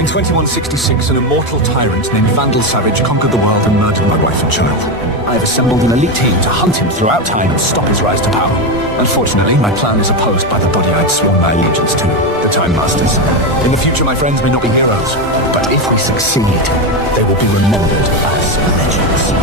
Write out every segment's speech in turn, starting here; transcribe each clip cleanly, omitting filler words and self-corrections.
In 2166, an immortal tyrant named Vandal Savage conquered the world and murdered my wife and child. I have assembled an elite team to hunt him throughout time and stop his rise to power. Unfortunately, my plan is opposed by the body I'd sworn my allegiance to, the Time Masters. In the future, my friends may not be heroes, but if we succeed, they will be remembered as legends.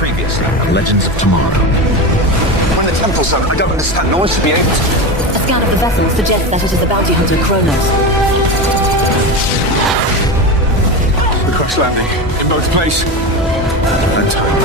Previously on Legends of Tomorrow. When the temple's up, I don't understand. No one should be able to. A scan of the vessel suggests that it is the bounty hunter Kronos. The crash landing. In both place and time.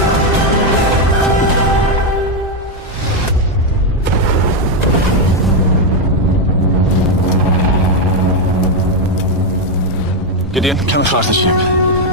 Gideon, camouflage the ship.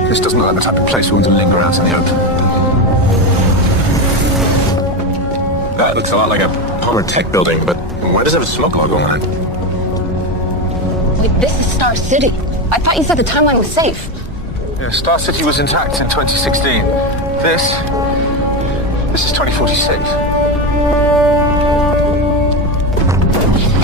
This doesn't look like the type of place we want to linger out in the open. That looks a lot like a Palmer Tech building, but why does it have a smoke logo on it? Wait, this is Star City. I thought you said the timeline was safe. Yeah, Star City was intact in 2016. This is 2046.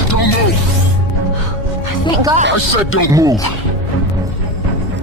Don't move! Thank God. I said don't move.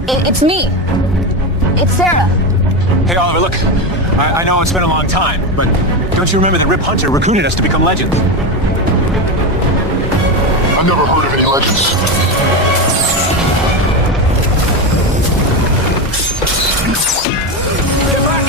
It's me. It's Sarah. Hey, Oliver, look. I know it's been a long time, but don't you remember that Rip Hunter recruited us to become legends? I've never heard of any legends. Get back!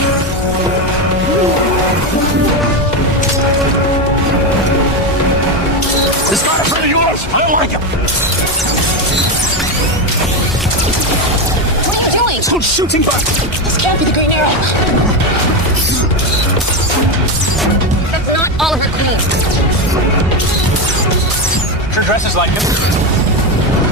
This guy in front of yours! I don't like him! What are you doing? It's called shooting back! This can't be the Green Arrow. That's not Oliver Queen. Your dress is like him.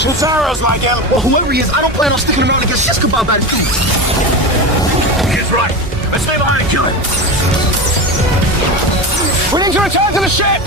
Shoots arrows like him. Well, whoever he is, I don't plan on sticking around against this kebab bad dude. He's right. Let's stay behind and kill him. We need to return to the ship!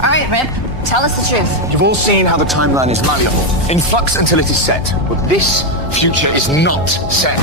All right, Rip. Tell us the truth. You've all seen how the timeline is malleable, in flux until it is set. But this future is not set.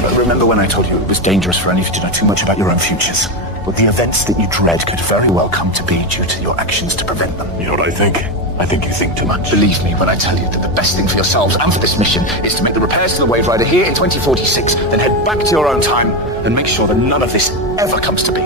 But remember when I told you it was dangerous for any of you to know too much about your own futures? But the events that you dread could very well come to be due to your actions to prevent them. You know what I think? I think you think too much. Believe me when I tell you that the best thing for yourselves and for this mission is to make the repairs to the Wave Rider here in 2046, then head back to your own time and make sure that none of this ever comes to be.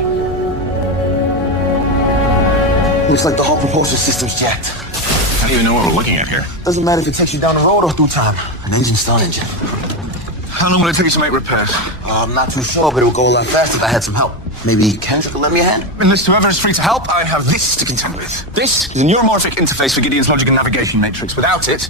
Looks like the whole propulsion system's jacked. I don't even know what we're looking at here. Doesn't matter if it takes you down the road or through time. Amazing stun engine. How long will it take you to make repairs? I'm not too sure, but it would go a lot faster if I had some help. Maybe Kendrick could lend me a hand? Enlist whoever is free to help. I have this to contend with. This is a neuromorphic interface for Gideon's logic and navigation matrix. Without it,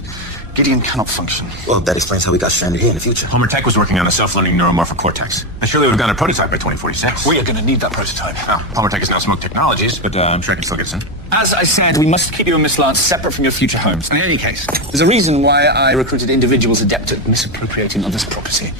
Gideon cannot function. Well, that explains how we got stranded here in the future. Palmer Tech was working on a self-learning neuromorphic cortex. And surely would have gotten a prototype by 2046. We are going to need that prototype. Well, Palmer Tech is now Smoke Technologies, but I'm sure I can still get it in. As I said, we must keep you and Miss Lance separate from your future homes. In any case, there's a reason why I recruited individuals adept at misappropriating others' property.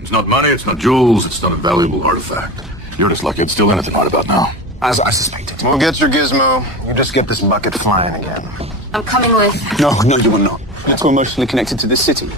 It's not money, it's not jewels, it's not a valuable artifact. You're just lucky it's still anything right about now. As I suspected. We'll get your gizmo. You just get this bucket flying again. I'm coming with. No, you will not. You're too emotionally connected to this city.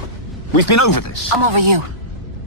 We've been over this. I'm over you.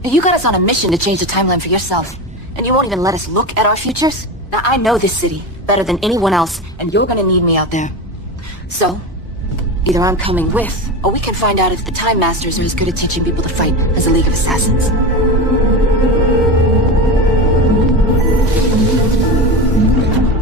You got us on a mission to change the timeline for yourself. And you won't even let us look at our futures? Now, I know this city better than anyone else, and you're gonna need me out there. So, either I'm coming with, or we can find out if the Time Masters are as good at teaching people to fight as a League of Assassins.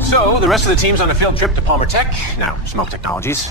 So, the rest of the team's on a field trip to Palmer Tech. Now, Smoke Technologies.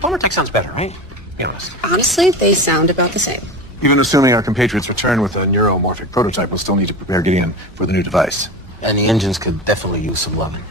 Palmer Tech sounds better, right? Be honest. Honestly, they sound about the same. Even assuming our compatriots return with a neuromorphic prototype, we'll still need to prepare Gideon for the new device. And the engines could definitely use some loving.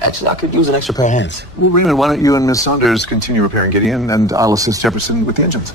Actually, I could use an extra pair of hands. Well, Raymond, why don't you and Miss Saunders continue repairing Gideon, and I'll assist Jefferson with the engines.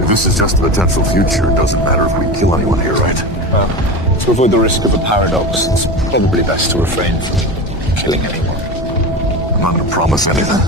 If this is just a potential future, it doesn't matter if we kill anyone here, right? To avoid the risk of a paradox, it's probably best to refrain from killing anyone. I'm not gonna promise anything.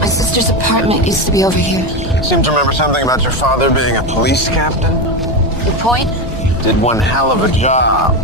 My sister's apartment used to be over here. I seem to remember something about your father being a police captain. Your point? Did one hell of a job.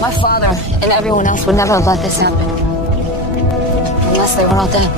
My father and everyone else would never have let this happen. Unless they were all dead.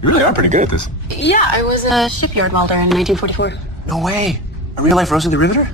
You really are pretty good at this. Yeah, I was a shipyard welder in 1944. No way. A real-life Rosie the Riveter?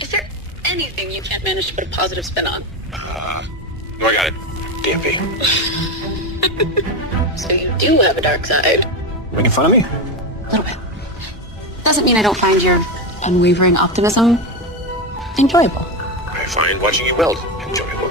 Is there anything you can't manage to put a positive spin on? I got it. DMV. So you do have a dark side. Making fun of me? A little bit. Doesn't mean I don't find your unwavering optimism enjoyable. I find watching you weld enjoyable.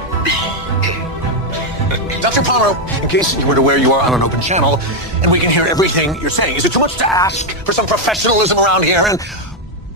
Dr. Palmer, in case you were to where you are on an open channel, and we can hear everything you're saying, is it too much to ask for some professionalism around here? And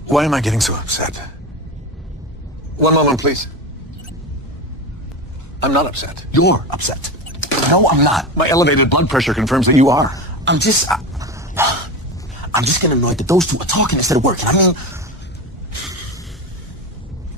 why am I getting so upset? One moment, please. I'm not upset. You're upset. No, I'm not. My elevated blood pressure confirms that you are. I'm just getting annoyed that those two are talking instead of working. I mean,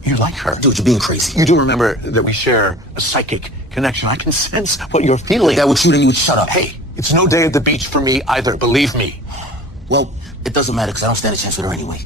You like her. dude, you're being crazy. You do remember that we share a psychic connection. I can sense what you're feeling. If that was you, then you would shut up. Hey, it's no day at the beach for me either, believe me. Well, it doesn't matter because I don't stand a chance with her anyway.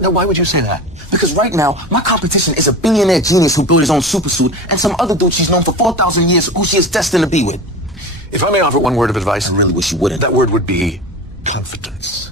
Now, why would you say that? Because right now, my competition is a billionaire genius who built his own supersuit and some other dude she's known for 4,000 years who she is destined to be with. If I may offer one word of advice, I really wish you wouldn't. that word would be confidence.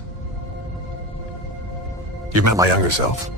You've met my younger self.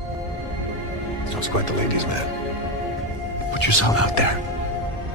So it's quite the ladies' man. Put yourself out there.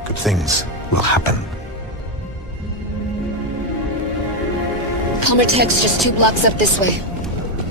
Good things will happen. Palmer Tech's just 2 blocks up this way.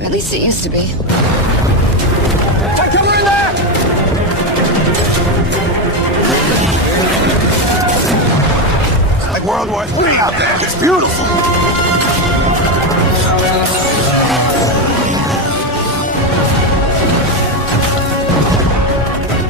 At least it used to be. Take cover in there! It's like World War III out there. It's beautiful.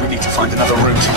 We need to find another route.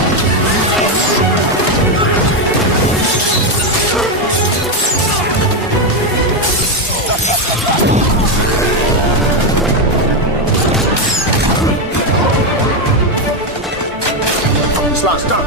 Slow, stop.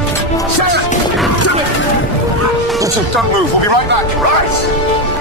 Listen, don't move. We'll be right back. Right!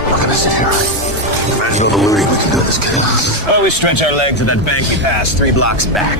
We're gonna sit here. Imagine all the looting we can do in this chaos. Oh, we stretch our legs to that bank we passed 3 blocks back.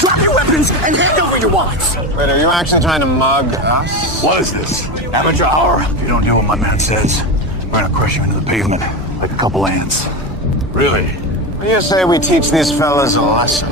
Drop your weapons and hand over your wallets. Wait, are you actually trying to mug us? What is this? Amateur hour? If you don't do what my man says, we're gonna crush you into the pavement like a couple ants. Really? You say we teach these fellas a lesson?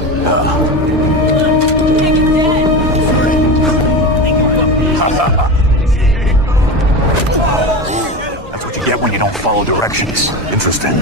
That's what you get when you don't follow directions. Interesting.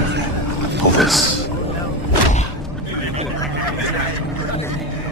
Pull this.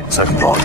Second thought.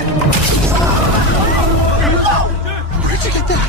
Where'd you get that?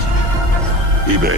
eBay.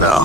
No,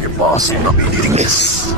your boss will not be needing this.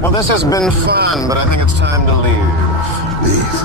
Well, this has been fun, but I think it's time to leave. Leave.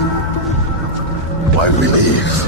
Why we leave?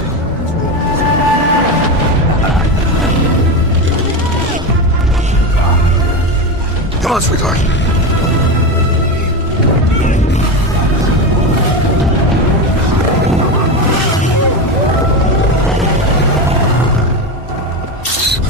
Come on, sweetheart.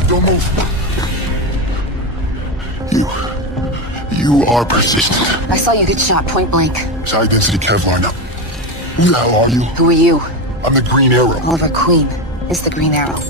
Don't move. You are persistent. I saw you get shot point blank. It's high density Kevlar now. Who the hell are you? Who are you? I'm the Green Arrow. Oliver Queen is the Green Arrow.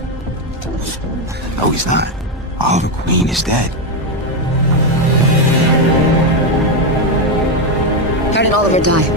No, he's not. Oliver Queen is dead. How did Oliver die?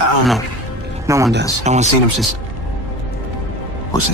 I don't know. No one does. No one's seen him since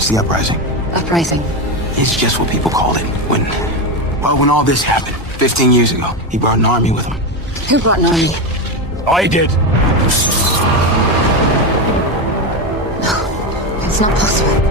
the uprising. Uprising. It's just what people called it. When all this happened, 15 years ago, he brought an army with him. Who brought an army? I did. It's not possible.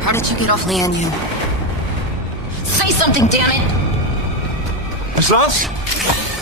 How did you get off Lian Yu? Say something, damn it! Miss Lance?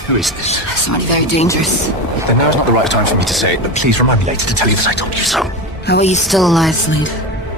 Who is this? Somebody very dangerous. Then now is not the right time for me to say it, but please remind me later to tell you that I told you so. How are you still alive, Slade?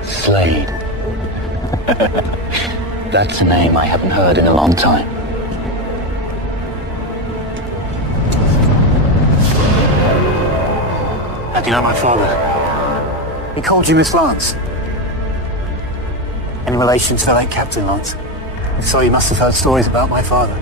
Slade. That's a name I haven't heard in a long time. You know my father. He called you Miss Lance. Any relation to the late Captain Lance? If so, you must have heard stories about my father.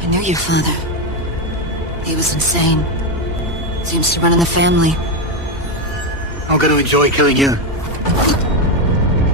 I knew your father. He was insane. Seems to run in the family. I'm going to enjoy killing you.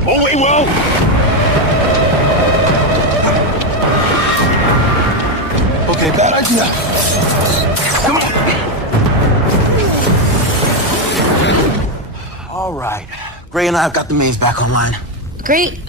Oh, we will! Okay, bad idea. Come on! All right. Gray and I have got the mains back online. Great.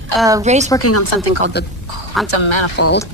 Ray's working on something called the quantum manifold.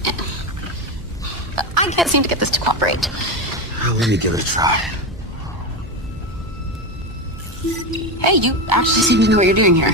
I can't seem to get this to cooperate. Well, let me give it a try. Hey, you actually seem to know what you're doing here.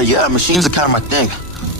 Yeah, machines are kind of my thing.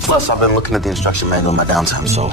Plus, I've been looking at the instruction manual in my downtime, so...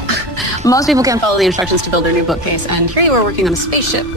Most people can't follow the instructions to build their new bookcase, and here you are working on a spaceship.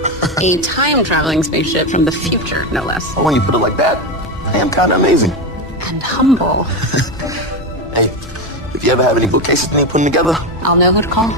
A time-traveling spaceship from the future, no less. Well, when you put it like that, I am kind of amazing. And humble. Hey, if you ever have any bookcases that need putting together... I'll know who to call.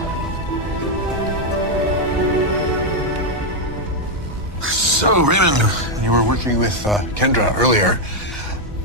So, Raymond, when you were working with Kendra earlier,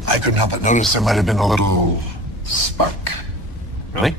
I couldn't help but notice there might have been a little spark. Really?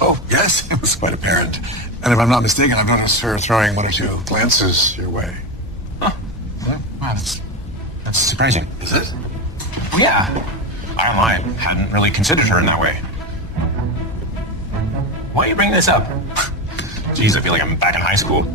Oh, yes, it was quite apparent. And if I'm not mistaken, I've noticed her throwing one or two glances your way. Huh. Well, that's surprising. Is it? Oh, yeah. I don't know. I hadn't really considered her in that way. Why are you bringing this up? Jeez, I feel like I'm back in high school.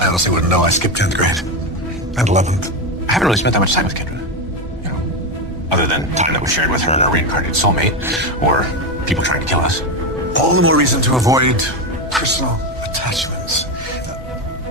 I honestly wouldn't know. I skipped 10th grade. And 11th. I haven't really spent that much time with Kendra. You know, other than time that was shared with her and her reincarnated soulmate, or people trying to kill us. All the more reason to avoid personal attachments.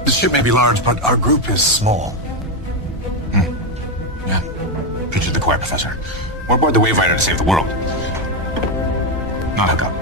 The ship may be large, but our group is small. Yeah. Picture the choir professor. We're aboard the Wave Rider to save the world. Not hook up.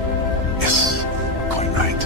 Yes, quite right.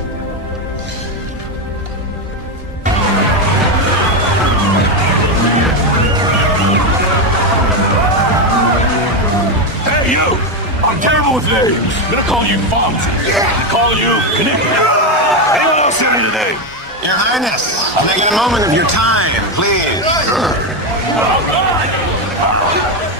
Hey, you! I'm terrible with names. I'm gonna call you Font. Call you Connect. Anyone else in here today? Your Highness, I'll make it a moment of your time, please.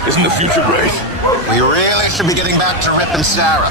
Isn't the future great? We really should be getting back to Rip and Sarah.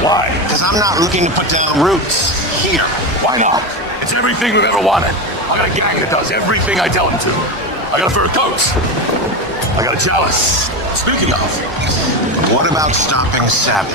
Why? Because I'm not looking to put down roots here. Why not? It's everything we've ever wanted. I got a gang that does everything I tell them to. I got a fur coat. I got a chalice. Speaking of, What about stopping Savage?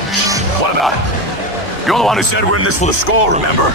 what about it? You're the one who said we're in this for the score, remember?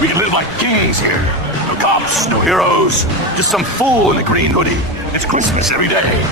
We can live like kings here. No cops, no heroes, just some fool in a green hoodie. It's Christmas every day.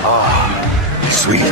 Ah, sweet.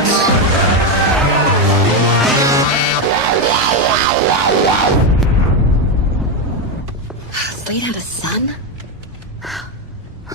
Slade had a son?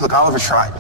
Look, Oliver tried.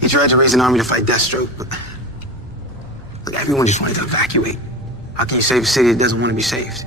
He tried to raise an army to fight Deathstroke, but... Look, everyone just wanted to evacuate. How can you save a city that doesn't want to be saved?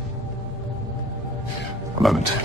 A moment.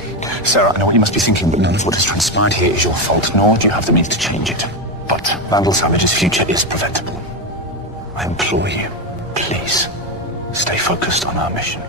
Sarah, I know what you must be thinking, but none of what has transpired here is your fault, nor do you have the means to change it. But Vandal Savage's future is preventable. I implore you, please, stay focused on our mission.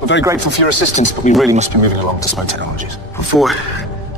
We're very grateful for your assistance, but we really must be moving along to Smoke Technologies. Before,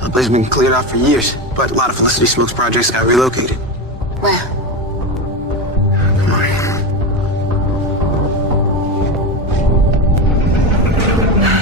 the place has been cleared out for years, but a lot of Felicity Smoke's projects got relocated. Where? Come on.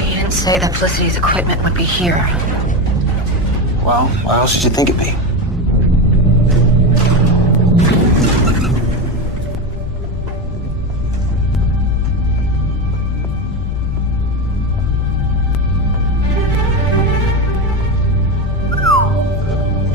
You didn't say that Felicity's equipment would be here. Well, why else did you think it'd be?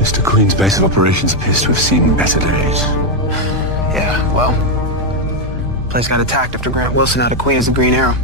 Mr. Queen's base of operations appears to have seen better days. Yeah, well, place got attacked after Grant Wilson had a Queen as the Green Arrow.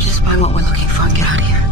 Just buy what we're looking for and get out of here.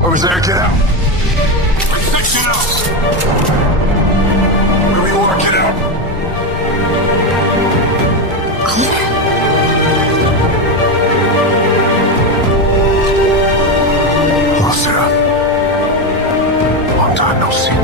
What was there? Get out. Fix it out. Where we are, get out. Oliver? Hello, Sarah. Long time no see.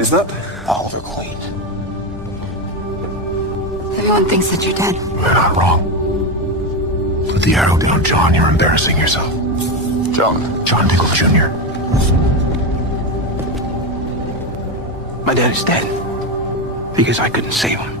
Is that? Oliver Queen. Everyone thinks that you're dead. You're not wrong. Put the arrow down, John. You're embarrassing yourself. John Diggle Jr. My dad is dead. Because I couldn't save him.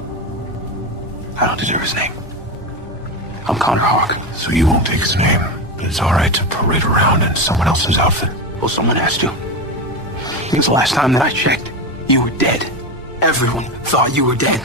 I don't deserve his name. I'm Connor Hawk. So you won't take his name. But it's all right to parade around in someone else's outfit. Well, someone has to. Because the last time that I checked, you were dead. Everyone thought you were dead.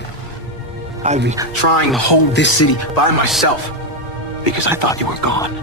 I've been trying to hold this city by myself because I thought you were gone.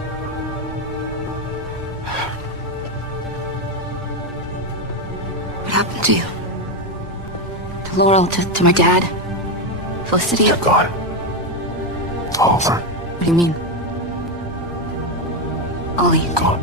What happened to you? To Laurel, to my dad? Felicity? They're gone. All over. What do you mean? Ollie. Gone.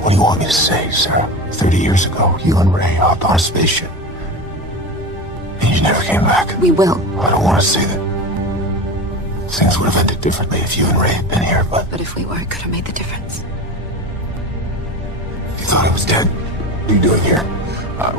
What do you want me to say, Sarah? 30 years ago, you and Ray hopped on a spaceship. And you never came back. We will. I don't want to say that things would have ended differently if you and Ray had been here, but... But if we were, it could have made the difference. You thought he was dead? What are you doing here?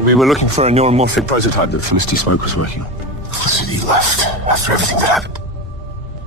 We were looking for a neuromorphic prototype that Felicity Smoke was working on. Felicity left after everything that happened.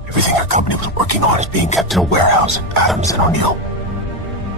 Everything her company was working on is being kept in a warehouse at Adams and O'Neill.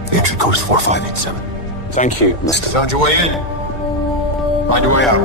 The entry code is 4587. Thank you, Mr. Found your way in. Find your way out.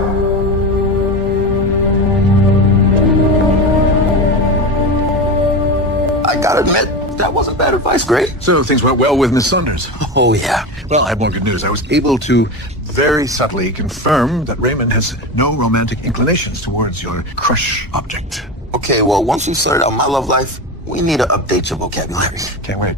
I gotta admit, that wasn't bad advice, Gray. So things went well with Miss Saunders. Oh, yeah. Well, I have more good news. I was able to very subtly confirm that Raymond has no romantic inclinations towards your crush object. Okay, well, once you started out my love life, we need to update your vocabulary. Can't wait.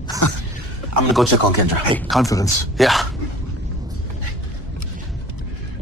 I'm gonna go check on Kendra. Hey, confidence. Yeah.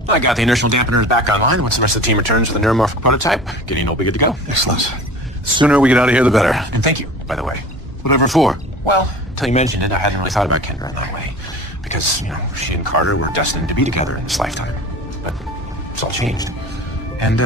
I got the inertial dampeners back online. Once the rest of the team returns with a neuromorphic prototype, getting will be good to go. Excellent. The sooner we get out of here, the better. And thank you, by the way. Whatever for. Well, until you mentioned it, I hadn't really thought about Kendra in that way. Because, she and Carter were destined to be together in this lifetime. But it's all changed. And,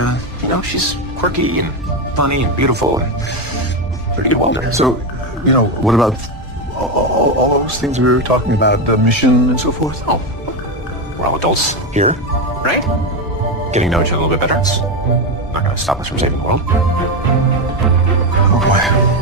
she's quirky and funny and beautiful and pretty good welder. So, what about all those things we were talking about, the mission and so forth? Oh, we're all adults here, right? Getting to know each other a little bit better. It's not going to stop us from saving the world. Oh, boy.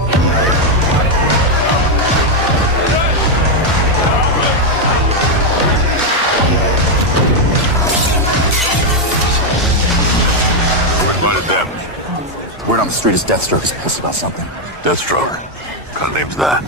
Word on the street is Deathstroke is pissed about something. Deathstroke. What kind of name's that?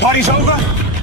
Party's over.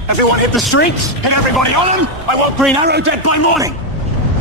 Everyone hit the streets. Hit everybody on them. I want Green Arrow dead by morning.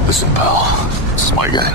Listen, pal. This is my gang.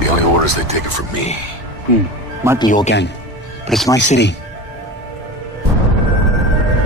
The only orders they take are from me. Might be your gang, but it's my city.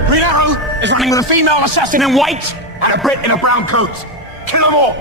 Green Arrow is running with a female assassin in white and a Brit in a brown coat. Kill them all.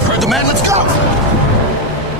Heard the man, let's go!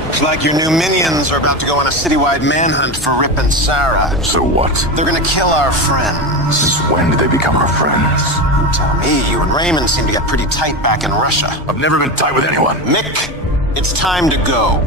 Looks like your new minions are about to go on a citywide manhunt for Rip and Sarah. So what? They're gonna kill our friends. Since when did they become our friends? You tell me, you and Raymond seem to get pretty tight back in Russia. I've never been tight with anyone. Mick, it's time to go.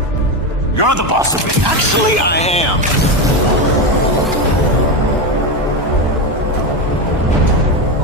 You're the boss of me. Actually, I am.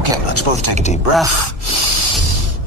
Okay, let's both take a deep breath.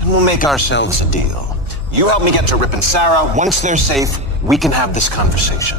And we'll make ourselves a deal. You help me get to Rip and Sarah. Once they're safe, we can have this conversation.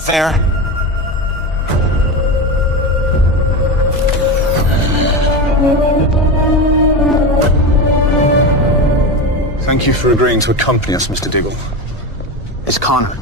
Fair? Thank you for agreeing to accompany us, Mr. Diggle. It's Connor.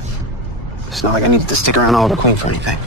It's not like I needed to stick around Oliver Queen for anything.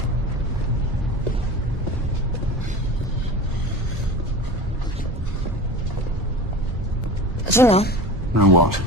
Did you know Know what?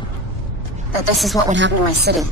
that this is what would happen to my city?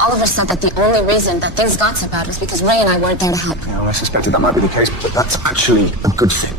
Oliver said that the only reason that things got so bad was because Ray and I weren't there to help. I suspected that might be the case, but that's actually a good thing.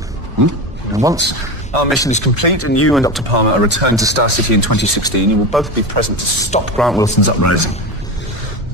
And once our mission is complete and you and Dr. Palmer are returned to Star City in 2016, you will both be present to stop Grant Wilson's uprising.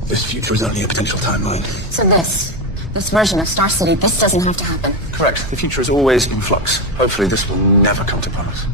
This future is only a potential timeline. So this version of Star City, this doesn't have to happen. Correct. The future is always in flux. Hopefully this will never come to pass.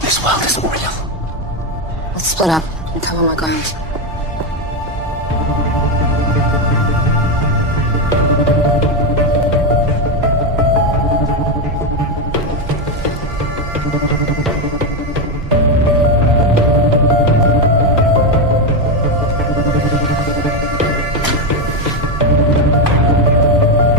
This world isn't real. Let's split up and cover my ground.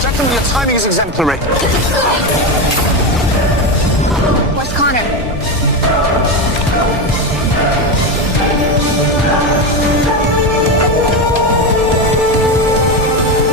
Jackson, your timing is exemplary. Where's Connor?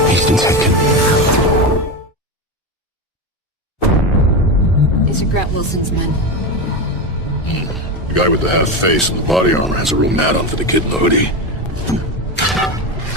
He's been taken. These are Grant Wilson's men. The guy with the half face and the body armor has a real mad on for the kid in the hoodie.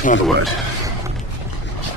Another word.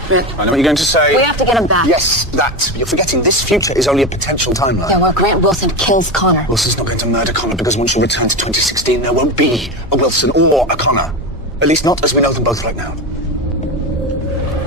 Rick, I know what you're going to say. we have to get him back. Yes, that. You're forgetting this future is only a potential timeline. Yeah, well, Grant Wilson kills Connor. Wilson's not going to murder Connor because once you return to 2016, there won't be a Wilson or a Connor. At least not as we know them both right now.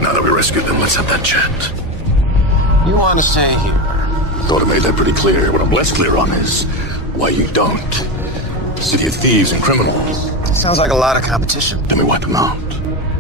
Now that we rescued them, let's have that chat. You want to stay here? Thought I made that pretty clear. What I'm less clear on is why you don't. City of thieves and criminals. Sounds like a lot of competition. Then we wipe them out.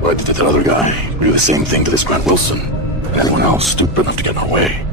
Why did that other guy do the same thing to this Grant Wilson? And everyone else stupid enough to get in our way.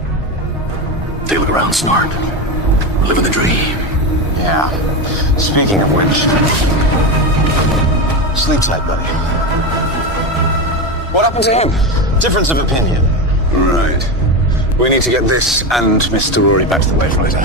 Take a look around, Snart. We're living the dream. Yeah. Speaking of which, sleep tight, buddy. What happened to him? Difference of opinion. Right. We need to get this and Mr. Rory back to the Wayfinder.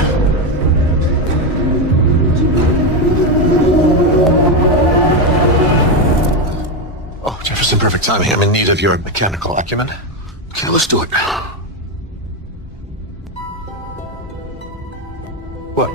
Oh, Jefferson, perfect timing. I'm in need of your mechanical acumen. Okay, let's do it. What?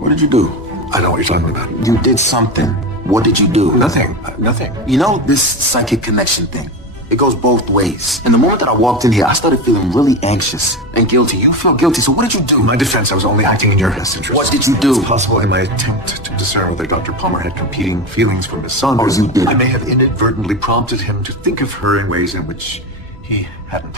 What did you do? I know what you're talking about. You did something. What did you do? Nothing. Nothing. You know, this psychic connection thing, it goes both ways. And the moment that I walked in here, I started feeling really anxious and guilty. You feel guilty, so what did you do? In my defense, I was only acting in your best interest. What did you do? It's possible in my attempt to discern whether Dr. Palmer had competing feelings for Miss Saunders, you did. I may have inadvertently prompted him to think of her in ways in which he hadn't.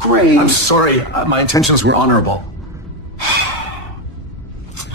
Great. I'm sorry. My intentions were honorable.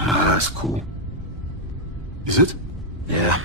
That's cool. Is it? Yeah.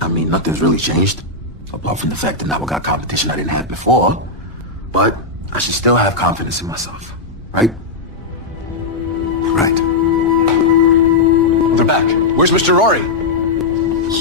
I mean, nothing's really changed. Apart from the fact that now I got competition I didn't have before. But I should still have confidence in myself. Right? Right. They're back. Where's Mr. Rory?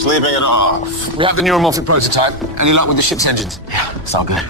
Sleeping it off. We have the neuromorphic prototype. Any luck with the ship's engines? Yeah, sound good.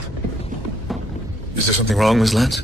Is there something wrong, Miss Lance?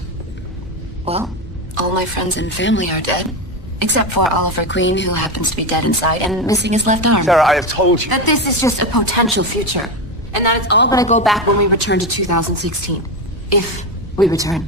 Well, all my friends and family are dead. Except for Oliver Queen, who happens to be dead inside and missing his left arm. Sarah, I have told you. That this is just a potential future. And that it's all gonna go back when we return to 2016. If we return.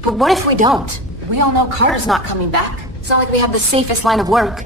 But what if we don't? We all know Carter's not coming back. It's not like we have the safest line of work.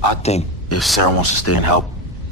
I think if Sarah wants to stay and help,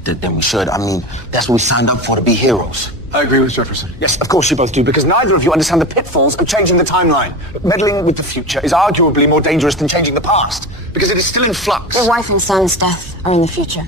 then we should. I mean, that's what we signed up for, to be heroes. I agree with Jefferson. Yes, of course you both do, because neither of you understand the pitfalls of changing the timeline. Meddling with the future is arguably more dangerous than changing the past, because it is still in flux. Your wife and son's death are in the future.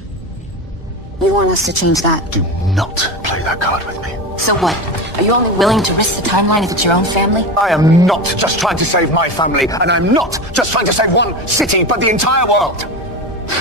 You want us to change that. Do not play that card with me. So what? Are you only willing to risk the timeline if it's your own family? I am not just trying to save my family, and I'm not just trying to save one city, but the entire world.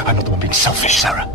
I'm not the one being selfish, Sarah.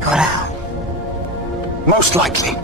Go to hell. Most likely.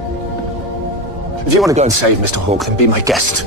If you want to go and save Mr. Hawke, then be my guest.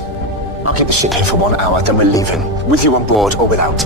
I'll keep the ship here for 1 hour, then we're leaving. With you on board or without.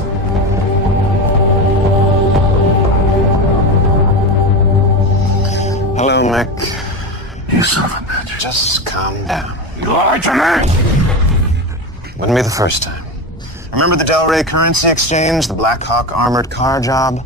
Hello, Mick. You son of a bitch. Just calm down. You lied to me! Wouldn't be the first time. Remember the Delray currency exchange, the Black Hawk armored car job?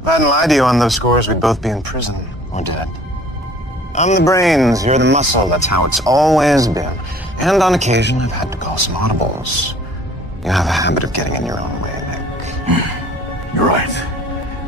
If I hadn't lied to you on those scores, we'd both be in prison or dead. I'm the brains, you're the muscle. That's how it's always been. And on occasion, I've had to call some audibles. You have a habit of getting in your own way, Nick. You're right.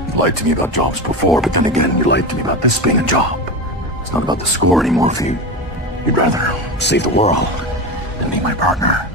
You lied to me about jobs before, but then again, you lied to me about this being a job. It's not about the score anymore for you. You'd rather save the world than be my partner.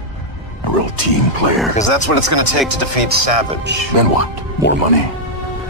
A real team player. Because that's what it's going to take to defeat Savage. Then what? More money,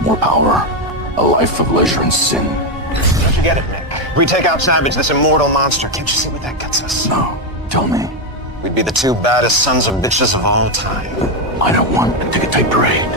more power, a life of leisure and sin. Don't you get it, Nick? If we take out Savage, this immortal monster, can't you see what that gets us? No, tell me. We'd be the two baddest sons of bitches of all time. I don't want a ticket tape parade.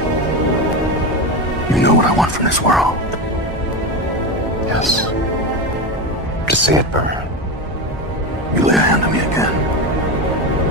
You know what I want from this world. Yes. To see it burn. You lay a hand on me again,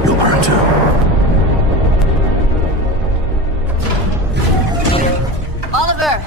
you'll burn too. Oliver!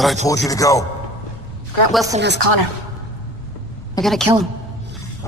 But I told you to go. Grant Wilson has Connor. We're gonna kill him.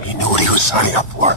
You knew what he was signing up for.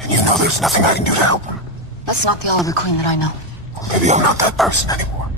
And you know there's nothing I can do to help him. That's not the Oliver Queen that I know. Well, maybe I'm not that person anymore.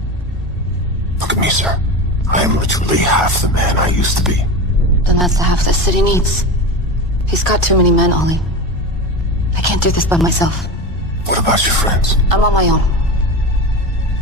Look at me, sir. I am literally half the man I used to be. Then that's the half this city needs. He's got too many men, Ollie. I can't do this by myself. What about your friends? I'm on my own.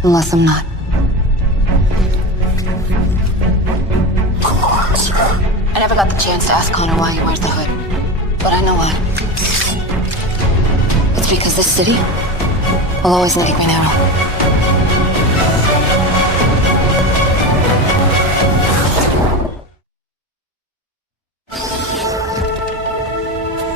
Unless I'm not. Come on, sir. I never got the chance to ask Connor why he wears the hood. But I know why. It's because this city will always need a Green Arrow.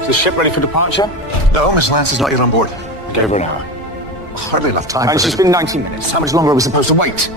Is the ship ready for departure? No, Miss Lance is not yet on board. Gave her an hour. Hardly enough time. It's just been 90 minutes. How much longer are we supposed to wait?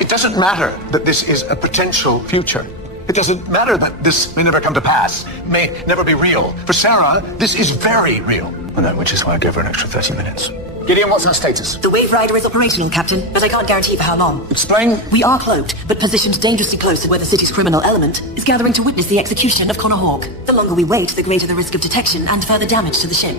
It doesn't matter that this is a potential future. It doesn't matter that this may never come to pass, may never be real. For Sarah, this is very real. I know, which is why I gave her an extra 30 minutes. Gideon, what's our status? The Wave Rider is operational, Captain, but I can't guarantee for how long. Explain. We are cloaked, but positioned dangerously close to where the city's criminal element is gathering to witness the execution of Connor Hawke. The longer we wait, the greater the risk of detection and further damage to the ship.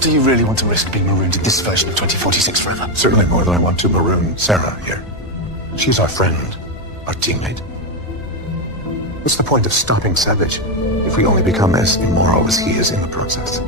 Do you really want to risk being marooned in this version of 2046 forever? Certainly more than I want to maroon Sarah here. She's our friend, our teammate. What's the point of stopping Savage if we only become as immoral as he is in the process?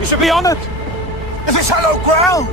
You should be honored. This is hallowed ground.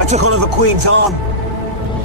I took Oliver Queen's arm.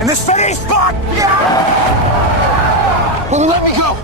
In the steady spot! Yeah! Well, then let me go.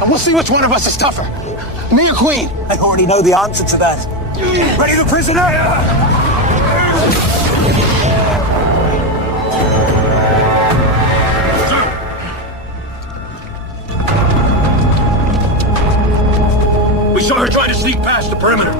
And we'll see which one of us is tougher. Me or Queen? I already know the answer to that. Ready the prisoner? We saw her trying to sneak past the perimeter.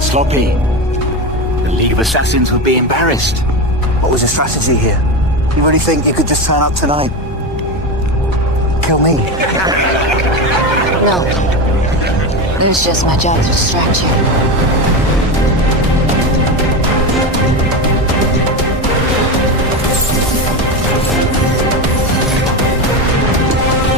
Sloppy. The League of Assassins would be embarrassed. What was the strategy here? You really think you could just turn up tonight? Kill me? No. It's just my job to distract you.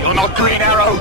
You're not Green Arrow.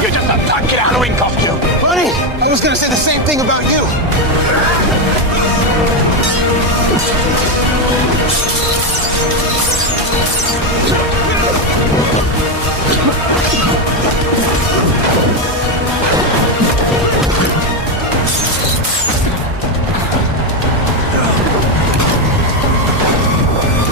You're just a Get Halloween costume. Buddy, I was gonna say the same thing about you.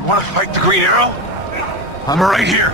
You want to fight the Green Arrow? I'm right here.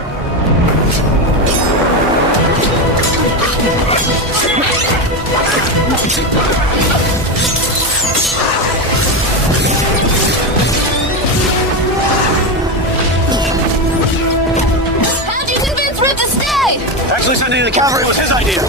How'd you convince Rip to stay? Actually, sending the cavalry was his idea.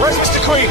Where's Mr. Queen?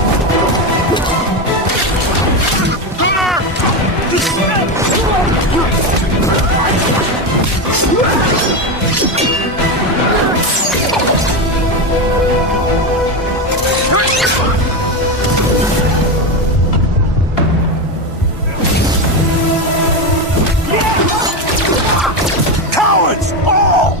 Cowards! All!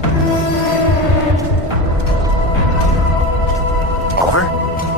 Over?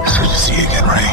It's good to see you again, Ray.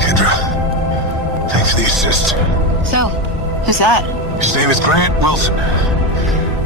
Kendra, thanks for the assist. So, who's that? His name is Grant Wilson.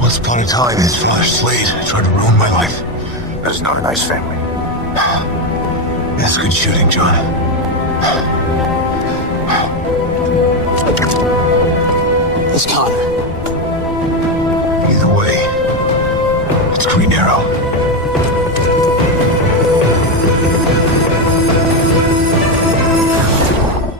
Once upon a time, his father Slade tried to ruin my life. That's not a nice family. That's good shooting, John. It's Connor. Either way, it's Green Arrow.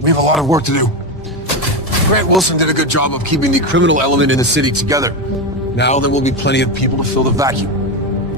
We have a lot of work to do. Grant Wilson did a good job of keeping the criminal element in the city together. Now there will be plenty of people to fill the vacuum.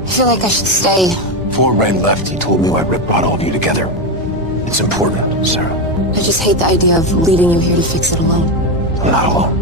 I feel like I should stay. Before Ren left, he told me why Rip brought all of you together. It's important, Sarah. I just hate the idea of leaving you here to fix it alone. I'm not alone.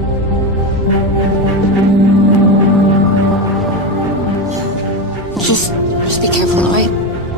Just be careful, all right?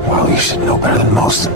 Well, you should know better than most. I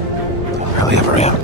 really ever am.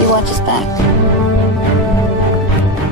You watch us back.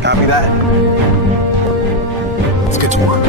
Copy that. Let's get to work.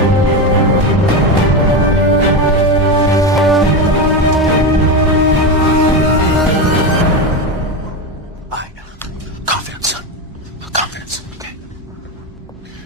Confidence. Okay.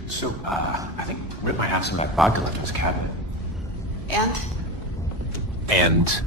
So, I think Rip might have some of that vodka left in his cabinet. And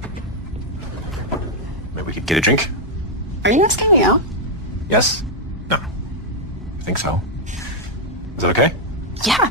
maybe we could get a drink? Are you asking me out? Yes? No. I think so. Is that okay? Yeah,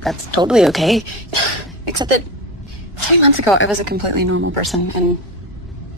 that's totally okay. Except that 3 months ago, I was a completely normal person, and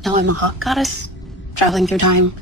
now I'm a hawk goddess, traveling through time,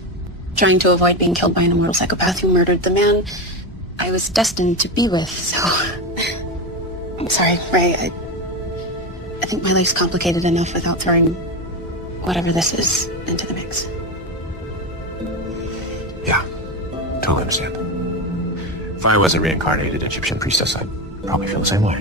trying to avoid being killed by an immortal psychopath who murdered the man I was destined to be with, so... I'm sorry, Ray, I think my life's complicated enough without throwing whatever this is into the mix. Yeah, totally understand. If I was a reincarnated Egyptian priestess, I'd probably feel the same way.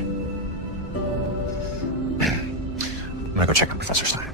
I'm gonna go check on Professor Stein.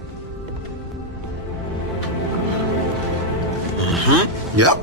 Mm-hmm. Yep.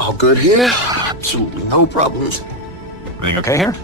All good here. Absolutely no problems. Everything okay here?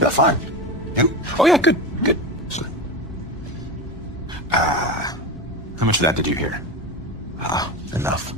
Yeah, fine. You? Oh yeah, good. How much of that did you hear? Enough.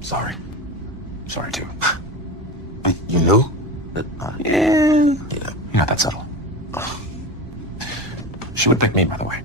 Sorry. Sorry too. You knew? Yeah. You're not that subtle. She would pick me, by the way.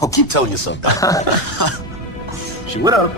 I'll keep telling you something. She would have.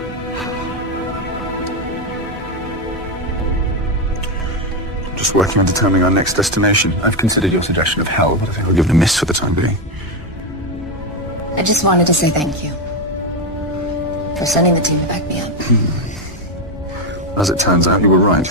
Just working on determining our next destination. I've considered your suggestion of hell, but I think I'll give it a miss for the time being. I just wanted to say thank you for sending the team to back me up. As it turns out, you were right.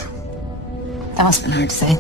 That must have been hard to say.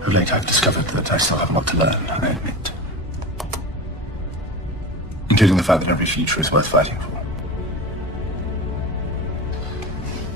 Of late, I've discovered that I still have a lot to learn, I admit. Including the fact that every future is worth fighting for.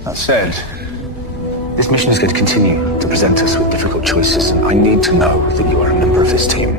That said, this mission is going to continue to present us with difficult choices, and I need to know that you are a member of this team.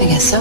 I guess so.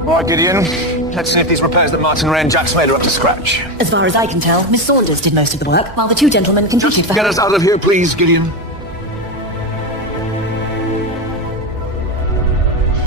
All right, Gideon. Let's see if these repairs that Martin, Ray, and Jax made are up to scratch. As far as I can tell, Miss Saunders did most of the work, while the two gentlemen competed for... Get us out of here, please, Gideon.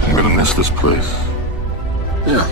I'm gonna miss this place. Yeah.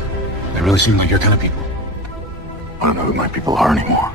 They really seem like your kind of people. I don't know who my people are anymore.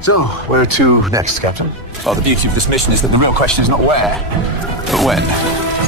So, where to next, Captain? Well, the beauty of this mission is that the real question is not where, but when.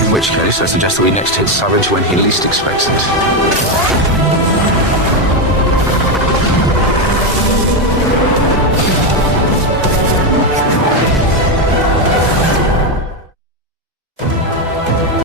In which case, I suggest that we next hit Savage when he least expects it.